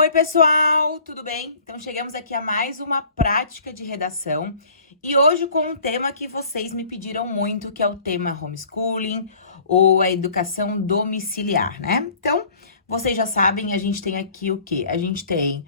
Oi, pessoal, tudo bem? Então, chegamos aqui a mais uma prática de redação e hoje com um tema que vocês me pediram muito, que é o tema homeschooling ou a educação domiciliar, né? Então, vocês já sabem, a gente tem aqui o quê? A gente tem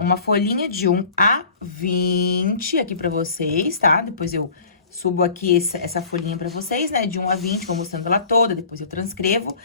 uma folhinha de 1 a 20 aqui pra vocês, tá? Depois eu subo aqui essa folhinha pra vocês, né? De 1 a 20, vou mostrando ela toda, depois eu transcrevo,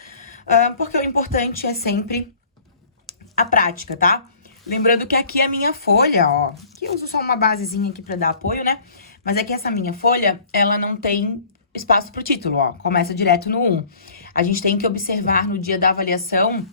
porque o importante é sempre a prática, tá? Lembrando que aqui a minha folha, ó, que eu uso só uma basezinha aqui pra dar apoio, né? Mas é que essa minha folha, ela não tem espaço pro título, ó, começa direto no 1. A gente tem que observar no dia da avaliação,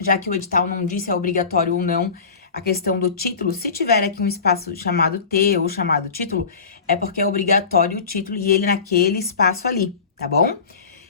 já que o edital não disse se é obrigatório ou não, a questão do título. Se tiver aqui um espaço chamado T ou chamado título, é porque é obrigatório o título e ele naquele espaço ali, tá bom?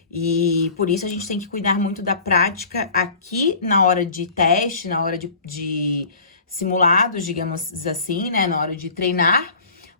E por isso a gente tem que cuidar muito da prática aqui na hora de teste, na hora de simulados, digamos assim, né? Na hora de treinar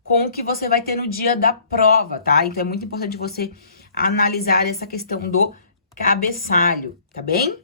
com o que você vai ter no dia da prova, tá? Então é muito importante você analisar essa questão do cabeçalho, tá bem?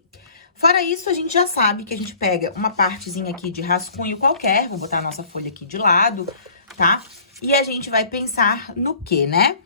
Fora isso, a gente já sabe que a gente pega uma partezinha aqui de rascunho qualquer, vou botar a nossa folha aqui de lado, tá? E a gente vai pensar no quê, né?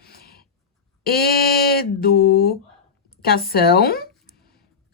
Educação,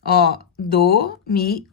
ó, domiciliar.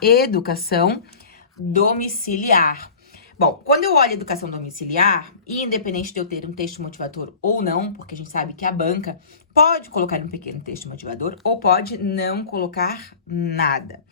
Educação domiciliar. Bom, quando eu olho educação domiciliar, e independente de eu ter um texto motivador ou não, porque a gente sabe que a banca pode colocar um pequeno texto motivador ou pode não colocar nada.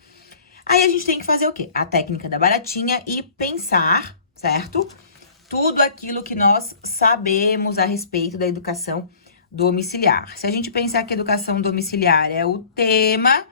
Aí a gente tem que fazer o quê? A técnica da baratinha e pensar, certo? Tudo aquilo que nós sabemos a respeito da educação domiciliar. Se a gente pensar que educação domiciliar é o tema,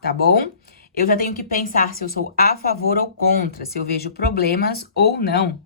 tá bom? Eu já tenho que pensar se eu sou a favor ou contra, se eu vejo problemas ou não,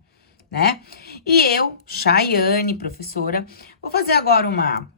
né? E eu, Chayane, professora, vou fazer agora uma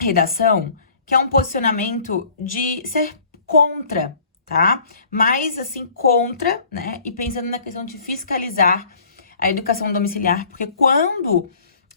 redação que é um posicionamento de ser contra, tá? Mas, assim, contra, né? E pensando na questão de fiscalizar a educação domiciliar, porque quando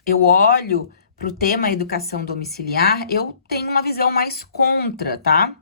eu olho para o tema educação domiciliar, eu tenho uma visão mais contra, tá?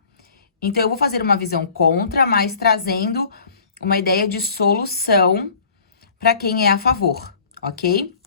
Então, eu vou fazer uma visão contra, mas trazendo uma ideia de solução para quem é a favor, ok?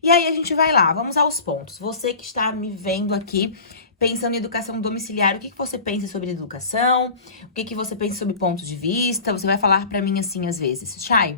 E aí, a gente vai lá, vamos aos pontos. Você que está me vendo aqui, pensando em educação domiciliar, o que você pensa sobre educação? O que você pensa sobre pontos de vista? Você vai falar para mim assim, às vezes, Chay,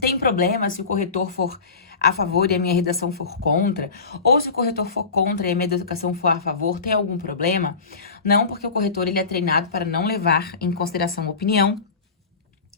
tem problema se o corretor for a favor e a minha redação for contra? Ou se o corretor for contra e a minha educação for a favor, tem algum problema? Não, porque o corretor ele é treinado para não levar em consideração a opinião,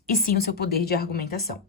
e sim o seu poder de argumentação.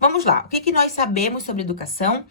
Vamos lá, o que nós sabemos sobre educação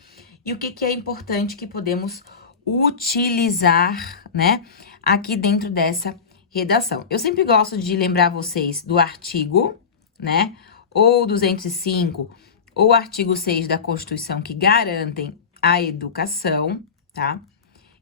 e o que é importante que podemos utilizar, né, aqui dentro dessa redação. Eu sempre gosto de lembrar vocês do artigo, né, ou 205, ou artigo 6 da Constituição, que garantem a educação, tá?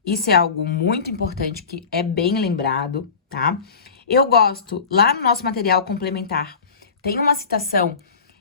Isso é algo muito importante, que é bem lembrado, tá? Eu gosto, lá no nosso material complementar, tem uma citação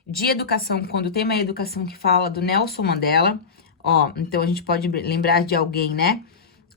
de educação, quando o tema é educação, que fala do Nelson Mandela. Ó, então a gente pode lembrar de alguém, né?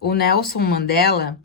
O Nelson Mandela,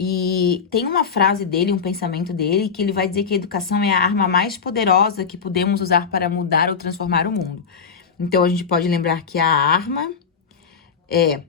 e tem uma frase dele, um pensamento dele, que ele vai dizer que a educação é a arma mais poderosa que podemos usar para mudar ou transformar o mundo. Então, a gente pode lembrar que a arma é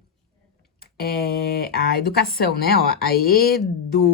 a educação, né? Ó, a educação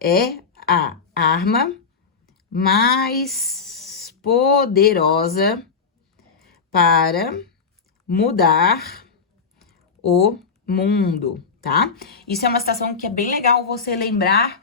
é a arma mais poderosa para mudar o mundo, tá? Isso é uma citação que é bem legal você lembrar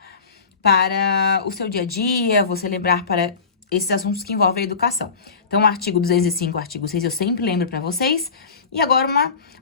para o seu dia a dia, você lembrar para esses assuntos que envolvem a educação. Então, o artigo 205, o artigo 6, eu sempre lembro para vocês. E agora,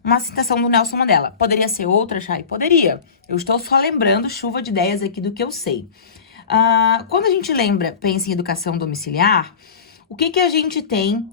uma citação do Nelson Mandela. Poderia ser outra, Chay? Poderia. Eu estou só lembrando chuva de ideias aqui do que eu sei. Quando a gente lembra, pensa em educação domiciliar, o que a gente tem,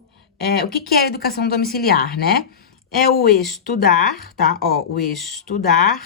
o que é educação domiciliar, né? É o estudar, tá? Ó, o estudar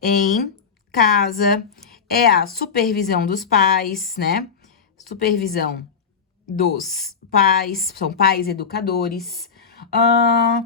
em casa, é a supervisão dos pais, né? Supervisão dos pais, são pais educadores. O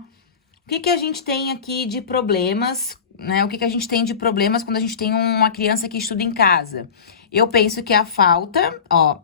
que a gente tem aqui de problemas, né? O que a gente tem de problemas quando a gente tem uma criança que estuda em casa? Eu penso que a falta, ó,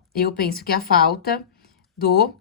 do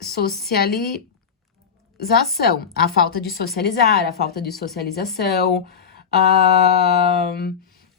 socialização, a falta de socializar, a falta de socialização.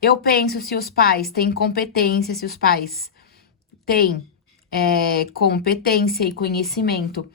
Eu penso se os pais têm competência, se os pais têm competência e conhecimento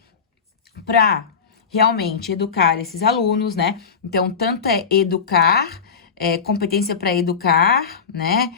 para realmente educar esses alunos, né? Então, tanto é educar, competência para educar, né?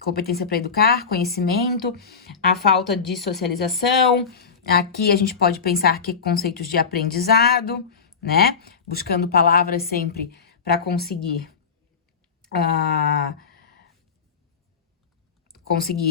Competência para educar, conhecimento, a falta de socialização. Aqui a gente pode pensar que conceitos de aprendizado, né? Buscando palavras sempre para conseguir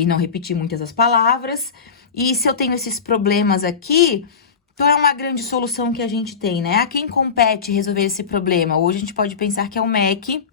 não repetir muitas as palavras. E se eu tenho esses problemas aqui, então é uma grande solução que a gente tem, né? A quem compete resolver esse problema? Hoje a gente pode pensar que é o MEC,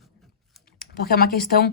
porque é uma questão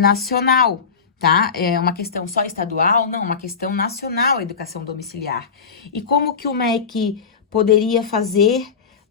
nacional, tá? É uma questão só estadual? Não, uma questão nacional, a educação domiciliar. E como que o MEC poderia fazer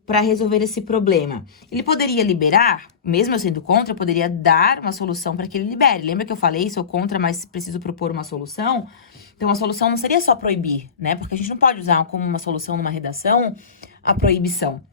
para resolver esse problema? Ele poderia liberar, mesmo eu sendo contra, eu poderia dar uma solução para que ele libere. Lembra que eu falei, sou contra, mas preciso propor uma solução? Então, a solução não seria só proibir, né? Porque a gente não pode usar como uma solução numa redação a proibição.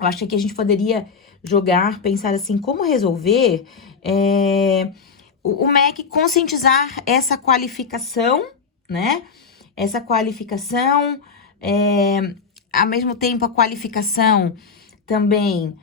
Eu acho que aqui a gente poderia pensar assim, como resolver o MEC conscientizar essa qualificação, né? Essa qualificação, ao mesmo tempo a qualificação também,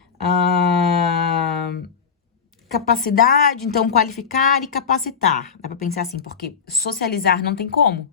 capacidade, então qualificar e capacitar. Dá para pensar assim, porque socializar não tem como.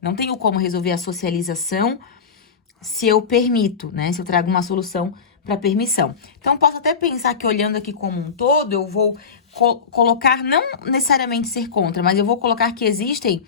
Não tenho como resolver a socialização se eu permito, né? Se eu trago uma solução para permissão. Então, posso até pensar que olhando aqui como um todo, eu vou colocar, não necessariamente ser contra, mas eu vou colocar que existem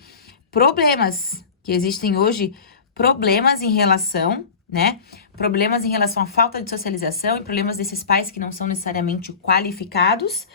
problemas, que existem hoje problemas em relação, né? Problemas em relação à falta de socialização e problemas desses pais que não são necessariamente qualificados.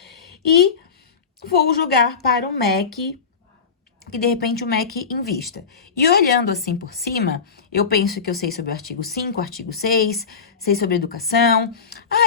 E vou jogar para o MEC, que de repente o MEC invista. E olhando assim por cima, eu penso que eu sei sobre o artigo 5, o artigo 6, sei sobre educação.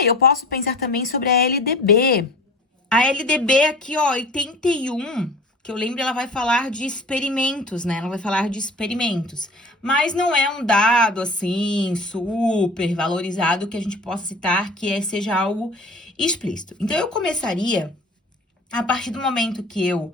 Eu posso pensar também sobre a LDB. A LDB aqui, ó, 81, que eu lembro, ela vai falar de experimentos, né? Ela vai falar de experimentos. Mas não é um dado, assim, super valorizado que a gente possa citar que seja algo explícito. Então, eu começaria, a partir do momento que eu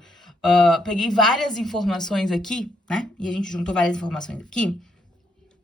peguei várias informações aqui, né? E a gente juntou várias informações aqui.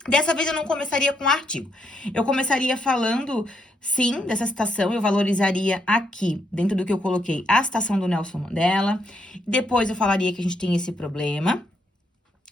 Dessa vez eu não começaria com artigo. Eu começaria falando, sim, dessa citação. Eu valorizaria aqui, dentro do que eu coloquei, a citação do Nelson Mandela. Depois eu falaria que a gente tem esse problema,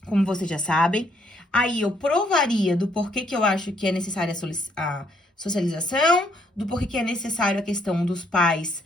como vocês já sabem. Aí eu provaria do porquê que eu acho que é necessária a socialização, do porquê que é necessário a questão dos pais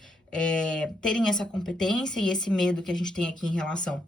terem essa competência e esse medo que a gente tem aqui em relação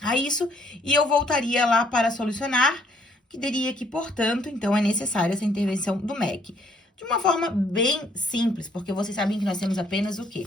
a isso. E eu voltaria lá para solucionar, que diria que, portanto, então é necessária essa intervenção do MEC. De uma forma bem simples, porque vocês sabem que nós temos apenas o quê?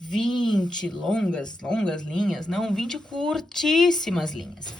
20 longas linhas, não, 20 curtíssimas linhas.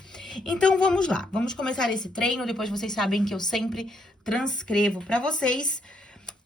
Então, vamos lá. Vamos começar esse treino, depois vocês sabem que eu sempre transcrevo para vocês.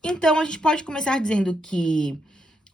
Então, a gente pode começar dizendo que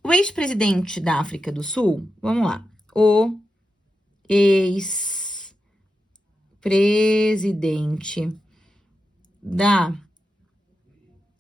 o ex-presidente da África do Sul, vamos lá, o ex-presidente da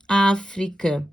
África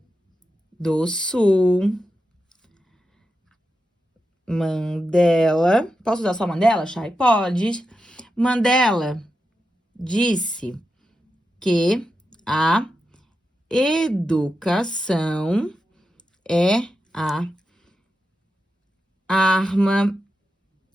do Sul, Mandela, posso usar só Mandela, Chay? Pode. Mandela disse que a educação é a arma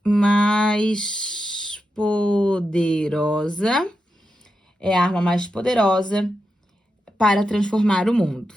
mais poderosa, para transformar o mundo.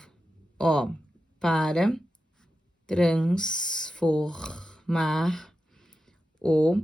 Para transformar o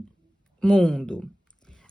mundo.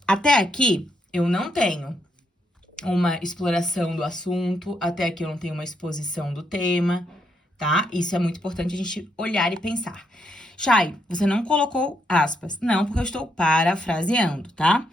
Até aqui, eu não tenho uma exploração do assunto, até aqui eu não tenho uma exposição do tema, tá? Isso é muito importante a gente olhar e pensar. Chay, você não colocou aspas. Não, porque eu estou parafraseando, tá?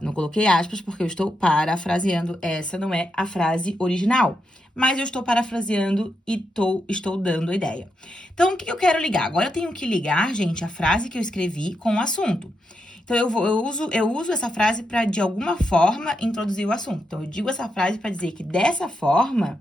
Não coloquei aspas porque eu estou parafraseando. Essa não é a frase original. mas eu estou parafraseando e estou dando a ideia. Então, o que eu quero ligar? Agora eu tenho que ligar, gente, a frase que eu escrevi com o assunto. Então, eu uso essa frase para, de alguma forma, introduzir o assunto. Então, eu digo essa frase para dizer que, dessa forma,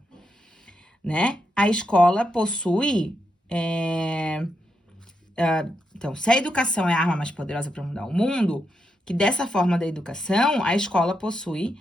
né, a escola possui... Então, se a educação é a arma mais poderosa para mudar o mundo, que dessa forma da educação, a escola possui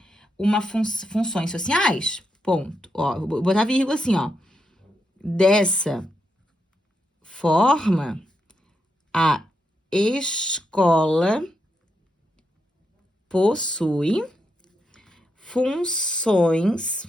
funções sociais. Ponto. Ó, vou botar vírgula assim, ó. Dessa forma, a escola possui funções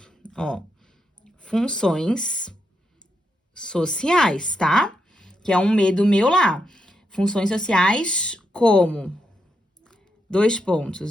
sociais, tá? Que é um medo meu lá. Funções sociais como,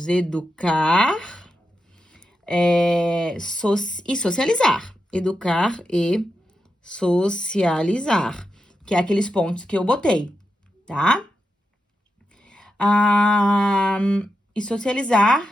educar e socializar. Educar e socializar, que é aqueles pontos que eu botei, tá? E socializar,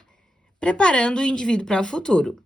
preparando o indivíduo para o futuro.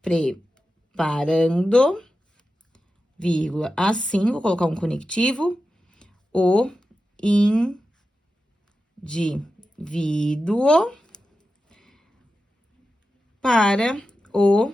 Preparando, vírgula, assim, vou colocar um conectivo, o indivíduo para o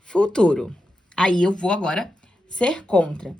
futuro. Aí eu vou agora ser contra.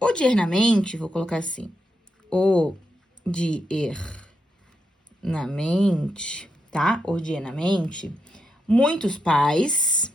Odiernamente, vou colocar assim, odiernamente, tá? Odiernamente, muitos pais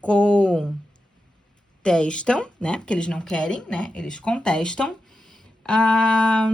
contestam, né? Porque eles não querem, né? Eles contestam a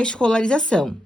escolarização.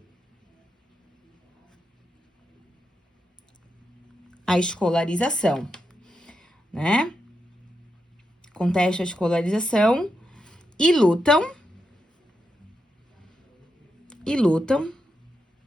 A escolarização, né? Contestam a escolarização e lutam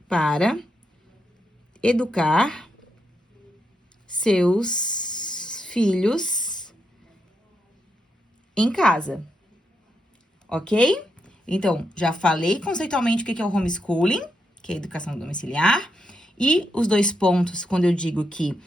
para educar seus filhos em casa, ok? Então, já falei conceitualmente o que é o homeschooling, que é a educação domiciliar, e os 2 pontos quando eu digo que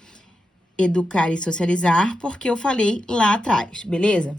educar e socializar, porque eu falei lá atrás, beleza?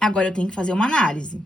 Agora eu tenho que fazer uma análise.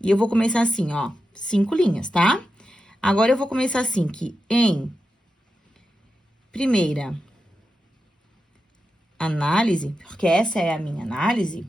E eu vou começar assim, ó, 5 linhas, tá? Agora eu vou começar assim, que em primeira análise, porque essa é a minha análise,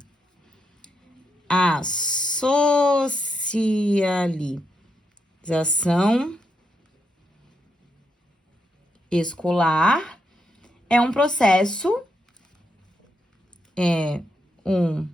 a socialização escolar é um processo, um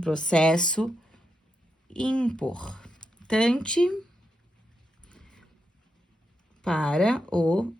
processo importante para o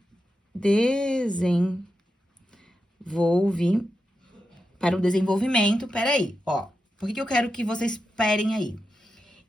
desenvolvimento. Peraí, ó. Por que eu quero que vocês esperem aí?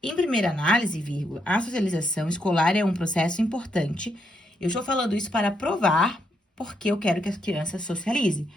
Em primeira análise, vírgula, a socialização escolar é um processo importante. Eu estou falando isso para provar porque eu quero que as crianças socializem.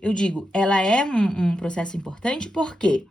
Eu digo, ela é um processo importante porque,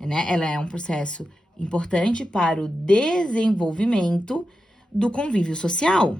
né? Ela é um processo importante para o desenvolvimento do convívio social,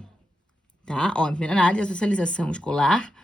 tá? Ó, em primeira análise, a socialização escolar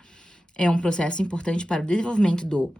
é um processo importante para o desenvolvimento do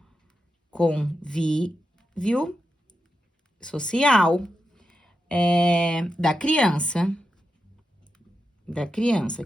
convívio social da criança.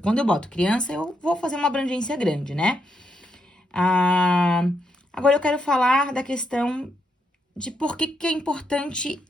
Quando eu boto criança, eu vou fazer uma abrangência grande, né? Agora eu quero falar da questão de por que é importante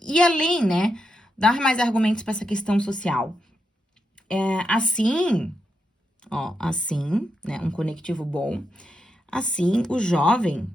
ir além, né? Dar mais argumentos para essa questão social. Assim, né? Um conectivo bom. Assim, o jovem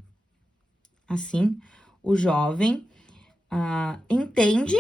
entende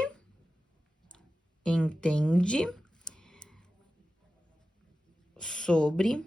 sobre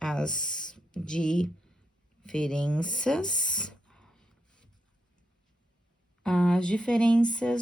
as diferenças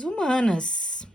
humanas,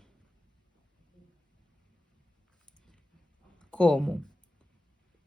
como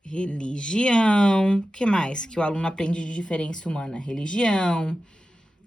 religião, que mais que o aluno aprende de diferença humana? Religião,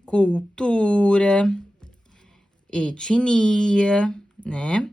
cultura, etnia, né?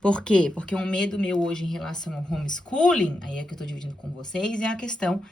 Por quê? Porque um medo meu hoje em relação ao homeschooling, aí é que eu tô dividindo com vocês, é a questão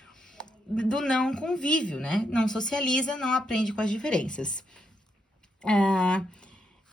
do não convívio, né? Não socializa, não aprende com as diferenças.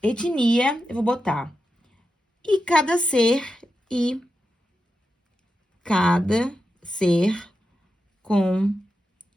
Etnia, eu vou botar e cada ser com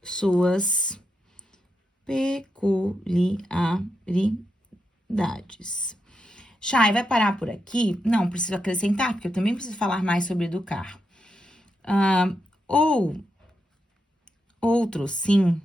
suas peculiaridades. Chay, vai parar por aqui? Não, preciso acrescentar, porque eu também preciso falar mais sobre educar. Ou outro sim,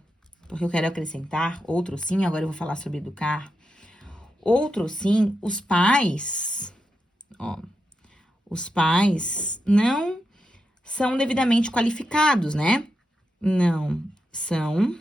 porque eu quero acrescentar, outro sim, agora eu vou falar sobre educar. Outro sim, os pais não são devidamente qualificados, né? Não são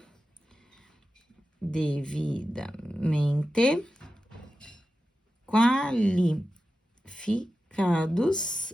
devidamente qualificados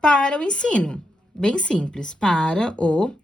para o ensino. Bem simples, para o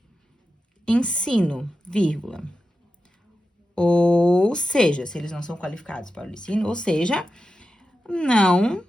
ensino, vírgula. Ou seja, se eles não são qualificados para o ensino, ou seja, não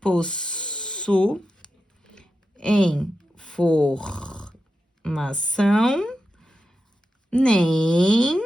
possuem formação nem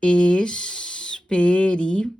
experiência,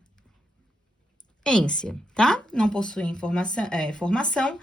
tá? Não possuem formação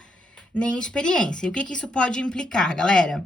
nem experiência. E o que isso pode implicar, galera?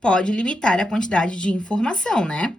Pode limitar a quantidade de informação, né?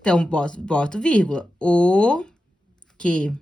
Então, boto vírgula. O que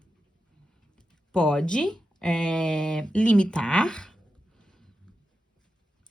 pode limitar.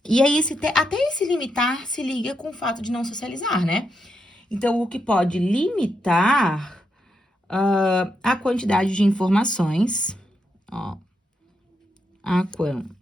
E aí, até esse limitar se liga com o fato de não socializar, né? Então, o que pode limitar a quantidade de informações, a quantidade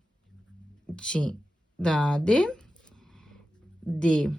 de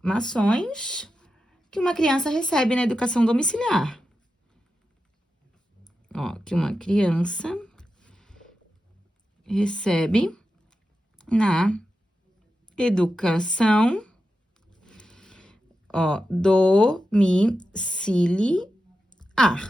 informações que uma criança recebe na educação domiciliar. Que uma criança recebe na educação domiciliar.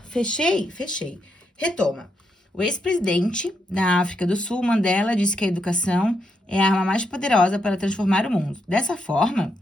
Fechei. Retoma. O ex-presidente da África do Sul, Mandela, disse que a educação é a arma mais poderosa para transformar o mundo. Dessa forma,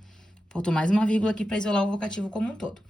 faltou mais uma vírgula aqui para isolar o vocativo como um todo.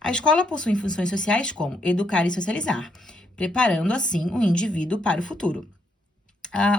A escola possui funções sociais como educar e socializar, preparando assim o indivíduo para o futuro.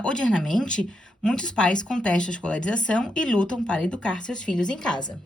Odiernamente, muitos pais contestam a escolarização e lutam para educar seus filhos em casa.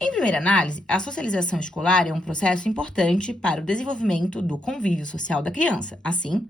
Em primeira análise, a socialização escolar é um processo importante para o desenvolvimento do convívio social da criança. Assim,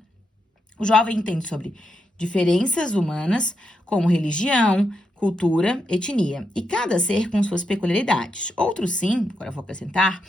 o jovem entende sobre diferenças humanas, como religião, cultura, etnia, e cada ser com suas peculiaridades. Outro sim, agora eu vou acrescentar,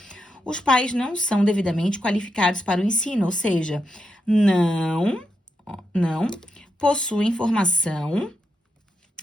os pais não são devidamente qualificados para o ensino, ou seja, não possuem formação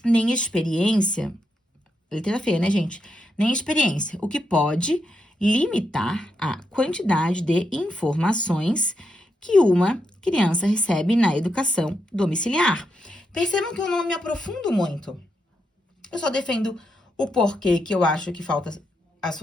nem experiência, letra feia, né, gente? Nem experiência, o que pode limitar a quantidade de informações que uma criança recebe na educação domiciliar. Percebam que eu não me aprofundo muito. Eu só defendo o porquê que eu acho que falta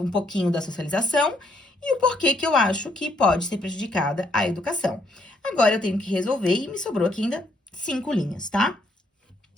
um pouquinho da socialização e o porquê que eu acho que pode ser prejudicada a educação. Agora eu tenho que resolver e me sobrou aqui ainda 5 linhas, tá?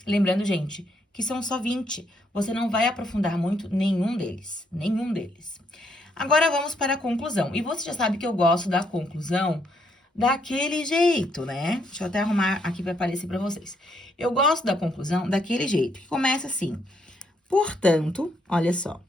Lembrando, gente, que são só 20. Você não vai aprofundar muito nenhum deles. Agora vamos para a conclusão. E você já sabe que eu gosto da conclusão daquele jeito, né? Deixa eu até arrumar aqui para aparecer para vocês. Eu gosto da conclusão daquele jeito, que começa assim. Portanto, olha só.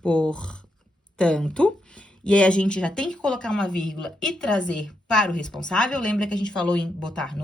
Portanto, e aí a gente já tem que colocar uma vírgula e trazer para o responsável. Lembra que a gente falou em botar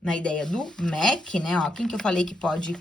na ideia do MEC, né? Quem que eu falei que pode...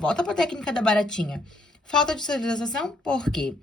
volta para a técnica da baratinha. Falta de socialização, por quê?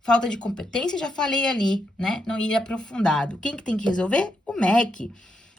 Falta de competência, já falei ali, né? Não ir aprofundado. Quem que tem que resolver? O MEC.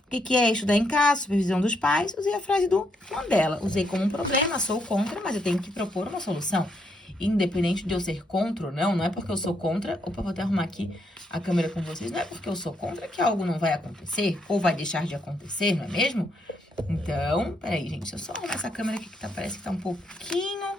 O que é estudar em casa, supervisão dos pais? Usei a frase do Mandela. Usei como um problema, sou contra, mas eu tenho que propor uma solução. Independente de eu ser contra ou não é porque eu sou contra... Opa, vou até arrumar aqui a câmera com vocês. Não é porque eu sou contra que algo não vai acontecer ou vai deixar de acontecer, não é mesmo? Então, peraí, gente, deixa eu só arrumar essa câmera aqui que parece que tá um pouquinho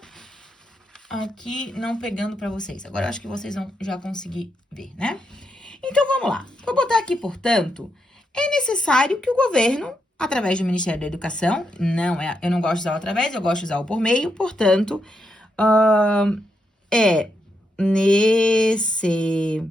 aqui não pegando pra vocês. Agora eu acho que vocês vão já conseguir ver, né? Então, vamos lá. Vou botar aqui, portanto, é necessário que o governo, através do Ministério da Educação, eu não gosto de usar o através, eu gosto de usar o por meio, portanto, é necessário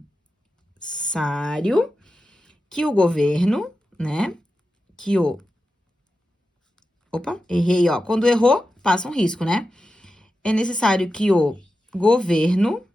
que o governo, né, Opa, errei, ó. Quando errou, passa um risco, né? É necessário que o governo,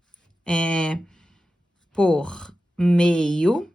por meio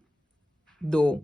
do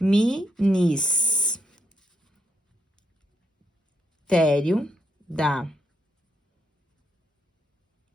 Ministério da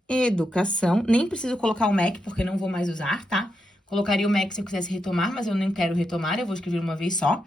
Educação, nem preciso colocar o MEC, porque não vou mais usar, tá? Colocaria o MEC se eu quisesse retomar, mas eu nem quero retomar, eu vou escrever uma vez só.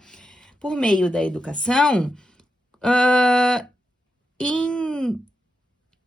Por meio da educação,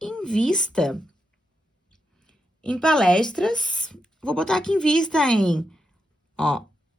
invista em palestras, vou botar aqui invista em,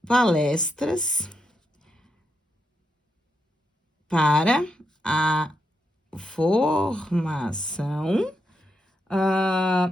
palestras para a formação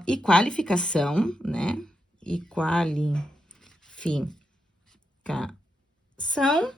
e qualificação, né? E qualificação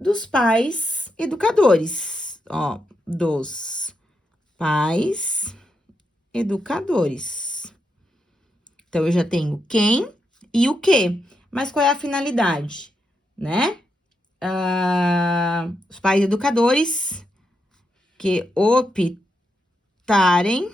dos pais educadores, dos pais educadores. Então, eu já tenho quem e o que, mas qual é a finalidade, né? Os pais educadores que optarem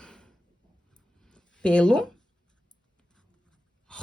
pelo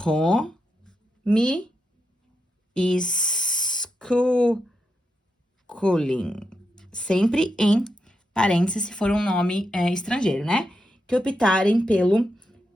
homeschooling, sempre em parênteses, se for um nome estrangeiro, né? Que optarem pelo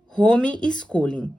homeschooling.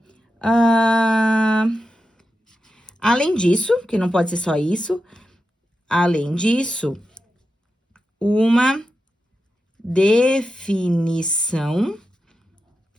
Além disso, que não pode ser só isso, além disso, uma definição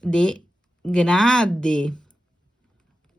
de grade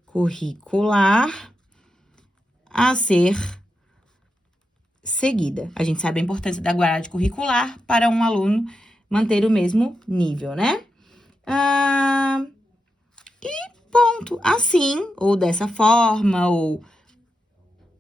curricular a ser seguida. A gente sabe a importância da grade curricular para um aluno manter o mesmo nível, né? E ponto. Assim, ou dessa forma, ou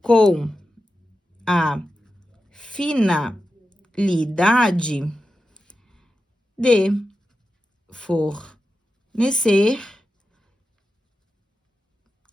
com a finalidade de fornecer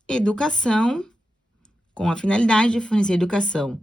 educação, com a finalidade de fornecer educação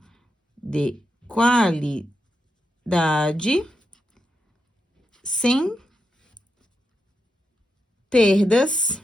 de qualidade, sem perdas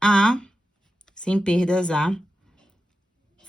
à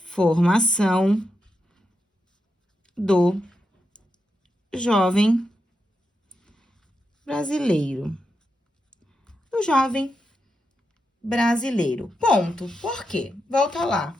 formação do jovem brasileiro. Ponto. Por quê? Volta lá.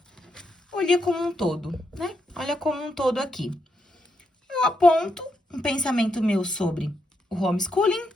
Olha como um todo, né? Olha como um todo aqui. Eu aponto um pensamento meu sobre o homeschooling.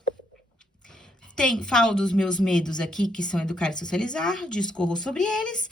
Falo dos meus medos aqui, que são educar e socializar, discorro sobre eles.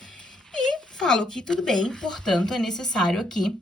E falo que tudo bem, portanto, é necessário aqui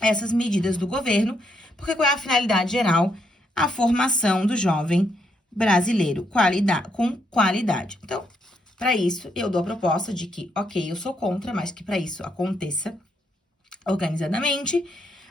essas medidas do governo, porque qual é a finalidade geral? A formação do jovem brasileiro com qualidade. Então, para isso, eu dou a proposta de que, ok, eu sou contra, mas que para isso aconteça organizadamente,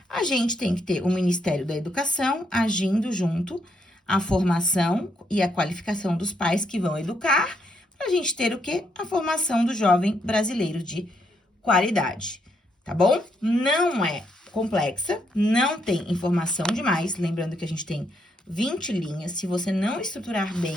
a gente tem que ter o Ministério da Educação agindo junto à formação e à qualificação dos pais que vão educar, para a gente ter o quê? A formação do jovem brasileiro de qualidade, tá bom? Não é complexa, não tem informação demais, lembrando que a gente tem 20 linhas, se você não estruturar bem,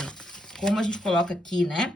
como a gente coloca aqui, né,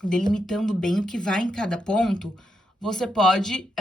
delimitando bem o que vai em cada ponto, você pode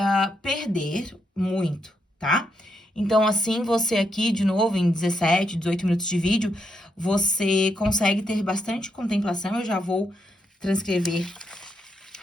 perder muito, tá? Então, assim, você aqui, de novo, em 17, 18 minutos de vídeo, você consegue ter bastante contemplação. Eu já vou transcrever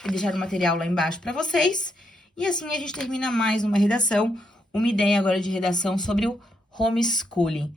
e deixar o material lá embaixo para vocês. E assim a gente termina mais uma redação, uma ideia agora de redação sobre o homeschooling.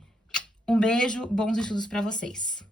Um beijo, bons estudos para vocês!